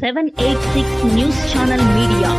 786 News Channel Media.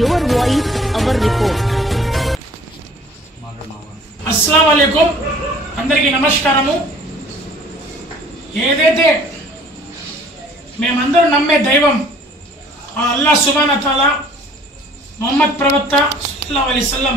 Your voice, our report. अस्सलाम वालेकुम अंदरिकी नमस्कारము ఏదైతే మేమందరం నమ్మే దైవం ఆ అల్లాహ్ సుబ్హానహు వ తఆలా ముహమ్మద్ ప్రవక్త సల్లల్లాహు అలైహి వసల్లం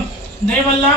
దయవల్ల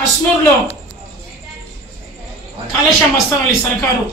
కశ్మీర్లో కలశ మస్తాన్ అలీ సర్కారు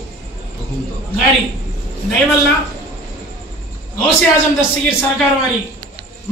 గారి దయవల్ల గౌసే ఆజం దస్తగీర్ సర్కార్ వారి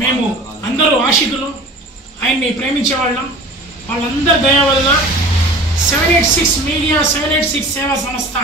మేము అందరూ ఆశికులు ఆయన్ని ప్రేమించే వాళ్ళందరి దయ వల్ల 786 మీడియా 786 సేవా సంస్థ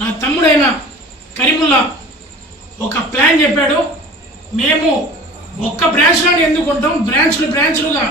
నా తమ్ముడైన కరీముల్లా ఒక ప్లాన్ చెప్పాడు. మేము ఒక్క బ్రాంచ్లోనే ఎందుకు ఉంటాం, బ్రాంచ్లుగా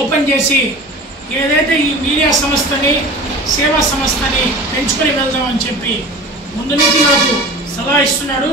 ఓపెన్ చేసి ఏదైతే ఈ మీడియా సంస్థని సేవా సంస్థని పెంచుకొని వెళ్దామని చెప్పి ముందు నుంచి నాకు సలహా ఇస్తున్నాడు.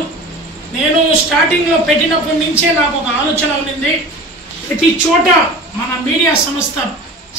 నేను స్టార్టింగ్లో పెట్టినప్పటి నుంచే నాకు ఒక ఆలోచన ఉంది. ప్రతి చోట మన మీడియా సంస్థ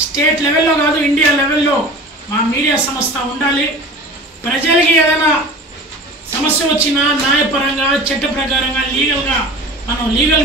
స్టేట్ లెవెల్లో కాదు ఇండియా లెవెల్లో మా మీడియా సంస్థ ఉండాలి. ప్రజలకి ఏదైనా సమస్య వచ్చినా న్యాయపరంగా చట్ట ప్రకారంగా లీగల్గా మనం లీగల్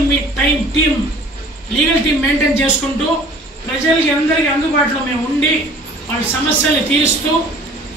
టీం మెయింటైన్ చేసుకుంటూ ప్రజలకి అందరికీ అందుబాటులో మేము ఉండి వాళ్ళ సమస్యల్ని తీరుస్తూ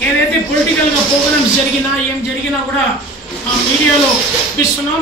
ఏదైతే పొలిటికల్గా ప్రోగ్రామ్స్ జరిగినా ఏం జరిగినా కూడా ఆ మీడియాలో చూపిస్తున్నాం.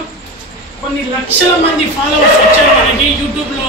కొన్ని లక్షల మంది ఫాలోవర్స్ వచ్చారు మనకి. యూట్యూబ్లో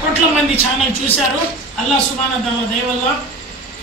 కోట్ల మంది ఛానల్ చూశారు అల్లాహ్ సుబ్హానహు వ తఆలా దయ వల్ల.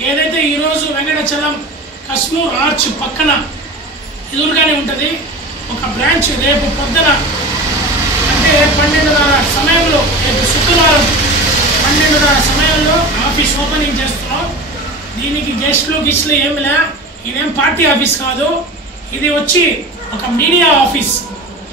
ఏదైతే ఈరోజు వెంకటాచలం కశ్మీర్ ఆర్చ్ పక్కన ఎదురుగానే ఉంటుంది ఒక బ్రాంచ్. రేపు పొద్దున అంటే 12:30 సమయంలో, రేపు శుక్రవారం 12:30 సమయంలో ఆఫీస్ ఓపెనింగ్ చేస్తున్నాం. దీనికి గెస్ట్లు ఏమిలే, ఇదేం పార్టీ ఆఫీస్ కాదు, ఇది వచ్చి ఒక మీడియా ఆఫీస్.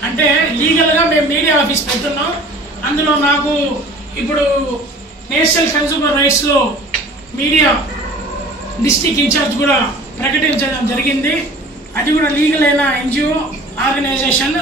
అంటే లీగల్గా మేము మీడియా ఆఫీస్ పెడుతున్నాం. అందులో నాకు ఇప్పుడు నేషనల్ కన్స్యూమర్ రైట్స్లో మీడియా డిస్ట్రిక్ట్ ఇన్ఛార్జ్ కూడా ప్రకటించడం జరిగింది. అది కూడా లీగల్ అయిన ఎన్జిఓ ఆర్గనైజేషన్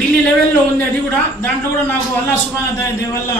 ఢిల్లీ లెవెల్లో ఉంది. అది కూడా దాంట్లో కూడా నాకు అల్లాహ్ సుబ్హానహు వ తఆలా వల్ల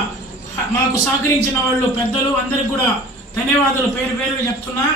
మాకు సహకరించిన వాళ్ళు పెద్దలు అందరికి కూడా ధన్యవాదాలు పేరు చెప్తున్నా.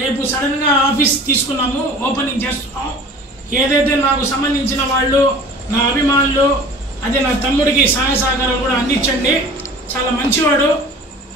రేపు సడన్గా ఆఫీస్ తీసుకున్నాము, ఓపెనింగ్ చేస్తున్నాం. ఏదైతే నాకు సంబంధించిన వాళ్ళు నా అభిమానులు అదే నా తమ్ముడికి సహాయ సహకారాలు కూడా అందించండి. చాలా మంచివాడు,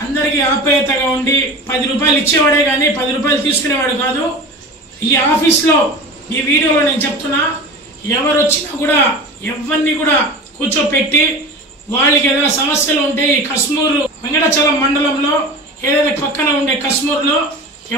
అందరికీ ఆప్యాయతగా ఉండి 10 రూపాయలు ఇచ్చేవాడే కానీ 10 రూపాయలు తీసుకునేవాడు కాదు. ఈ ఆఫీస్లో ఈ వీడియోలో నేను చెప్తున్నా, ఎవరు వచ్చినా కూడా ఎవరిని కూడా కూర్చోపెట్టి వాళ్ళకి ఏదైనా సమస్యలు ఉంటే ఈ కశ్మీర్ వెంకటాచలం మండలంలో ఏదైతే పక్కన ఉండే కశ్మీర్లో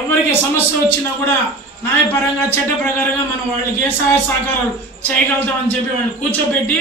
ఎవరికి సమస్య వచ్చినా కూడా న్యాయపరంగా చట్ట ప్రకారంగా మనం వాళ్ళకి ఏ సహాయ సహకారాలు చేయగలుగుతామని చెప్పి వాళ్ళు కూర్చోబెట్టి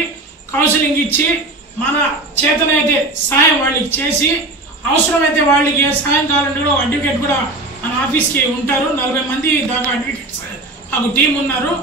కౌన్సిలింగ్ ఇచ్చి మన చేతనైతే సాయం వాళ్ళకి చేసి అవసరమైతే వాళ్ళకి ఏ సాయం కావాలంటే కూడా అడ్వకేట్ కూడా మన ఆఫీస్కి ఉంటారు. 40 మంది దాకా అడ్వకేట్స్ మాకు టీం ఉన్నారు.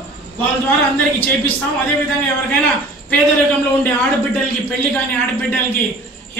వాళ్ళ ద్వారా అందరికీ చేపిస్తాం. అదేవిధంగా ఎవరికైనా పేదరికంలో ఉండే ఆడబిడ్డలకి పెళ్లి కానీ ఆడబిడ్డలకి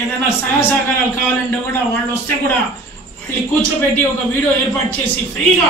ఏదైనా సహాయ సహకారాలు కావాలంటే కూడా వాళ్ళు వస్తే కూడా వాళ్ళని కూర్చోబెట్టి ఒక వీడియో ఏర్పాటు చేసి ఫ్రీగా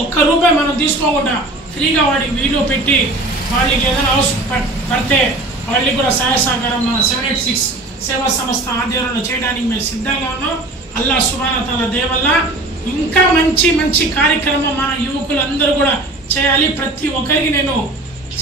₹1 మనం తీసుకోకుండా ఫ్రీగా వాడికి వీడియో పెట్టి వాళ్ళకి ఏదైనా అవసరం పడితే వాళ్ళకి కూడా సహాయ సహకారం మన 786 సేవా సంస్థ ఆధ్వర్యంలో చేయడానికి మేము సిద్ధంగా ఉన్నాం. అల్లాహ్ సుబ్హానహు వ తఆలా దయ వల్ల ఇంకా మంచి కార్యక్రమం మన యువకులందరూ కూడా చేయాలి. ప్రతి ఒక్కరికి నేను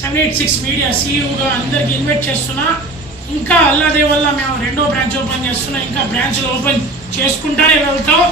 786 మీడియా సీఈఓగా అందరికి ఇన్వైట్ చేస్తున్నా. ఇంకా అల్లాహ్ దయ వల్ల మేము 2వ బ్రాంచ్ ఓపెన్ చేస్తున్నా. ఇంకా బ్రాంచ్లు ఓపెన్ చేసుకుంటానే వెళ్తాం.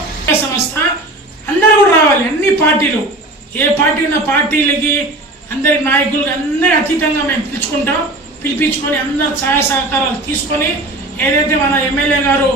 సంస్థ అందరూ కూడా రావాలి. అన్ని పార్టీలు, ఏ పార్టీ ఉన్న పార్టీలకి అందరి నాయకులకి అందరి అతీతంగా మేము పిలిపించుకొని అందరు సహాయ సహకారాలు తీసుకొని ఏదైతే మన ఎమ్మెల్యే గారు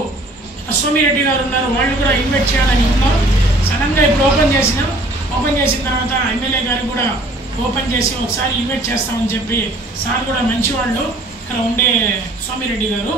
సోమిరెడ్డి గారు ఉన్నారో వాళ్ళు కూడా ఇన్వైట్ చేయాలని ఉన్నాం. సడన్గా ఇప్పుడు ఓపెన్ చేసిన తర్వాత ఎమ్మెల్యే గారికి కూడా ఓపెన్ చేసి ఒకసారి ఇన్వైట్ చేస్తామని చెప్పి సార్ కూడా మంచివాళ్ళు ఇక్కడ ఉండే సోమిరెడ్డి గారు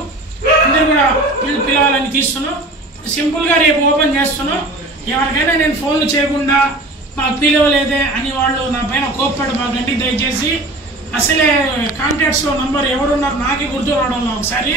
అందరు కూడా పిలవాలని తీస్తున్నాం. సింపుల్గా రేపు ఓపెన్ చేస్తున్నాం. ఎవరికైనా నేను ఫోన్లు చేయకుండా మాకు పిలవలేదే అని వాళ్ళు నా పైన కోప్పడు మాకంటే దయచేసి అసలే కాంటాక్ట్స్లో నంబర్ ఎవరున్నారు నాకే గుర్తు రావడంలో ఒకసారి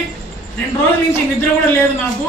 2 రోజుల నుంచి నిద్ర కూడా లేదు నాకు.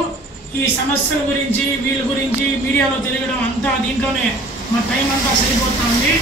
ఈ సమస్యల గురించి వీళ్ళ గురించి మీడియాలో తిరగడం అంతా దీంట్లోనే మా టైం అంతా సరిపోతుంది.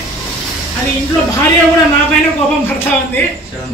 అది ఇంట్లో భార్య కూడా నా పైన కోపం పడతా ఉంది.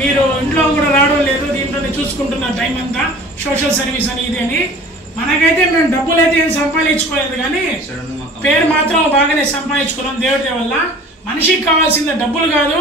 మీరు ఇంట్లో కూడా రావడం లేదు, దీంట్లోనే చూసుకుంటున్న టైం అంతా సోషల్ సర్వీస్ అని ఇది అని. మనకైతే మేము డబ్బులు అయితే ఏం సంపాదించుకోలేదు కానీ పేరు మాత్రం బాగానే సంపాదించుకున్నాం దేవుడి వల్ల. మనిషికి కావాల్సిన డబ్బులు కాదు,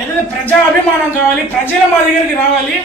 ఏదైతే ప్రజా అభిమానం కావాలి, ప్రజలు మా దగ్గరికి రావాలి,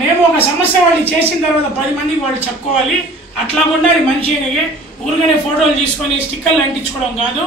మేము ఒక సమస్య వాళ్ళు చేసిన తర్వాత 10 మందికి వాళ్ళు చెప్పుకోవాలి. అట్లా ఉండాలి మనిషి అనేది. ఊరికనే ఫోటోలు తీసుకొని స్టిక్కర్లు అంటించుకోవడం కాదు.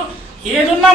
ఏదున్నా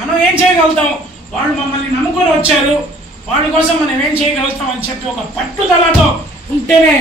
మనం ఏం చేయగలుగుతాం, వాళ్ళు మమ్మల్ని నమ్ముకొని వచ్చారు, వాళ్ళ కోసం మనం ఏం చేయగలుగుతాం అని చెప్పి ఒక పట్టుదలతో ఉంటేనే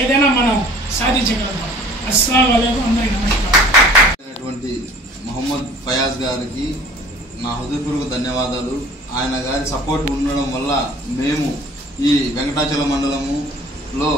ఏదైనా మనం సాధించగలుగుతాం. అస్సలాము అలైకుం, అందరికీ నమస్కారం. మొహమ్మద్ ఫయాజ్ గారికి నా హృదయపూర్వక ధన్యవాదాలు. ఆయన గారి సపోర్ట్ ఉండడం వల్ల మేము ఈ వెంకటాచలం మండలములో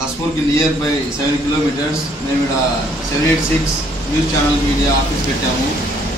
కస్పూర్కి నియర్ బై 7 కిలోమీటర్స్ మేము ఇక్కడ 786 న్యూస్ ఛానల్ మీడియా ఆఫీస్ పెట్టాము.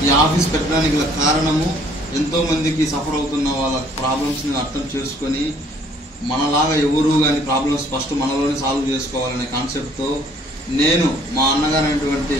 ఈ ఆఫీస్ పెట్టడానికి గల కారణము ఎంతోమందికి సఫర్ అవుతున్న వాళ్ళ ప్రాబ్లమ్స్ని అర్థం చేసుకొని మనలాగా ఎవరు కానీ ప్రాబ్లమ్స్ ఫస్ట్ మనలోనే సాల్వ్ చేసుకోవాలనే కాన్సెప్ట్తో నేను మా అన్నగారైనటువంటి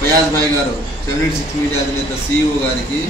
ఫయాజ్ భాయ్ గారు 786 మీడియా అధినేత CEO గారికి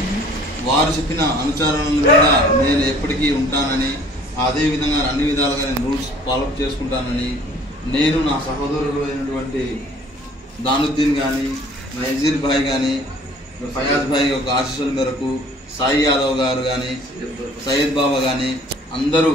వారు చెప్పిన అనుచరణల మీద నేను ఎప్పటికీ ఉంటానని, అదేవిధంగా అన్ని విధాలుగా నేను రూల్స్ ఫాలోఅప్ చేసుకుంటానని, నేను నా సహోదరుడు అయినటువంటి దానుద్దీన్ కానీ, నజీర్ భాయ్ కానీ, ఫయాజ్ భాయ్ యొక్క ఆశీస్సుల మేరకు సాయి యాదవ్ గారు కానీ, సయ్యద్ బాబా కానీ అందరూ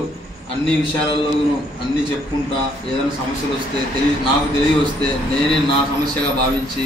అన్ని విషయాలలోనూ అన్నీ చెప్పుకుంటా ఏదైనా సమస్యలు వస్తే నాకు తెలియవస్తే నేనే నా సమస్యగా భావించి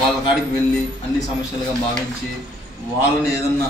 వాళ్ళ కాడికి వెళ్ళి అన్ని సమస్యలుగా భావించి వాళ్ళని ఏదన్నా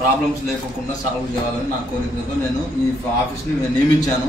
ప్రాబ్లమ్స్ లేకుండా సాల్వ్ చేయాలని నా కోరికతో నేను ఈ ఆఫీస్ని నియమించాను.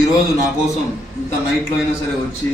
ఈరోజు నా కోసం ఇంత నైట్లో అయినా సరే వచ్చి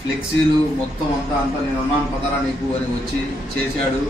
ఫ్లెక్సీలు మొత్తం అంతా నేను ఉన్నాను పదరా నీకు అని వచ్చి చేశాడు.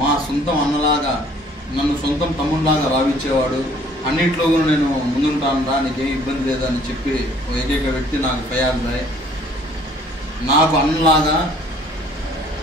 మా సొంతం అన్నలాగా నన్ను సొంతం తమ్ముడిలాగా భావించేవాడు. అన్నింటిలో కూడా నేను ముందుంటాను రా, నీకేం ఇబ్బంది లేదని చెప్పి ఏకైక వ్యక్తి నాకు ఫయాజ్ భాయ్. నాకు అన్నలాగా,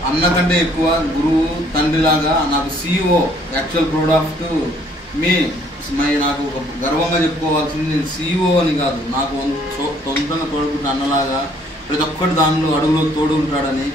అన్న కంటే ఎక్కువ గురువు, తండ్రిలాగా నాకు CEO యాక్చువల్ ప్రొడక్ట్ నాకు గర్వంగా చెప్పుకోవాల్సింది నేను CEO అని కాదు, నాకు సొంతంగా తోడుకుంటున్న అన్నలాగా ప్రతి ఒక్కటి దానిలో అడుగులో తోడు ఉంటాడని,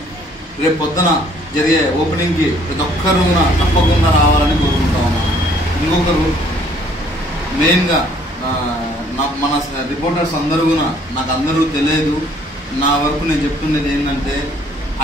రేపు పొద్దున జరిగే ఓపెనింగ్కి ప్రతి ఒక్కరు తప్పకుండా రావాలని కోరుకుంటా ఉన్నాను. ఇంకొకరు మెయిన్గా మన రిపోర్టర్స్ అందరూ కూడా నాకు అందరూ తెలియదు. నా వరకు నేను చెప్తున్నది ఏంటంటే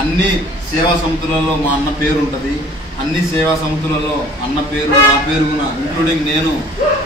అన్ని సేవా సమితులలో మా అన్న పేరు ఉంటుంది. అన్ని సేవా సమితులలో అన్న పేరు, నా పేరు కూడా ఇంక్లూడింగ్ నేను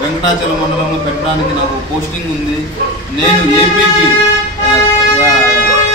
వెంకటాచలం మండలంలో పెట్టడానికి నాకు పోస్టింగ్ ఉంది. నేను ఏపీకి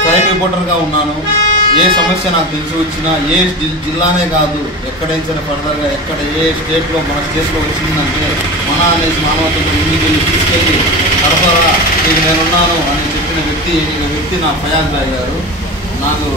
క్రైమ్ రిపోర్టర్గా ఉన్నాను. ఏ సమస్య నాకు తెలిసి వచ్చినా ఏ జిల్లానే కాదు ఎక్కడైనా సరే ఫర్దర్గా ఎక్కడ ఏ స్టేట్లో మన స్టేట్లో వచ్చిందంటే మన అనేసి మానవతను ముందుకెళ్ళి తీసుకెళ్ళి సరఫరా నీకు నేనున్నాను అని చెప్పిన వ్యక్తి నా ఫయాజ్ భాయ్ గారు. నాకు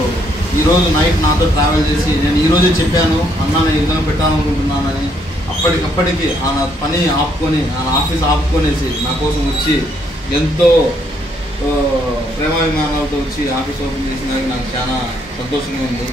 ఈరోజు నైట్ నాతో ట్రావెల్ చేసి నేను ఈరోజే చెప్పాను అన్న నేను విధంగా పెట్టాలనుకుంటున్నానని. అప్పటికప్పటికి ఆయన పని ఆపుకొని ఆయన ఆఫీస్ ఆపుకొనేసి నా కోసం వచ్చి ఎంతో ప్రేమాభిమానాలతో వచ్చి ఆఫీస్ ఓపెన్ చేసినాక నాకు చాలా సంతోషంగా ఉంది.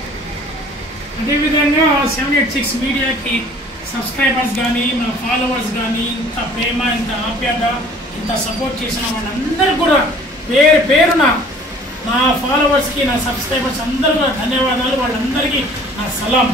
అదేవిధంగా 786 మీడియాకి సబ్స్క్రైబర్స్ కానీ మన ఫాలోవర్స్ కానీ ఇంత ప్రేమ, ఇంత ఆప్యాయత, ఇంత సపోర్ట్ చేసిన వాళ్ళందరూ కూడా పేరున నా ఫాలోవర్స్కి, నా సబ్స్క్రైబర్స్ అందరూ కూడా ధన్యవాదాలు. వాళ్ళందరికీ నా సలాం.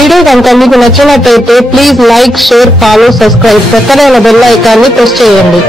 వీడియో కనుక మీకు నచ్చినట్లయితే please like, share, follow, subscribe. పక్కనే ఉన్న బెల్ ఐకాన్ని ప్రెస్ చేయండి.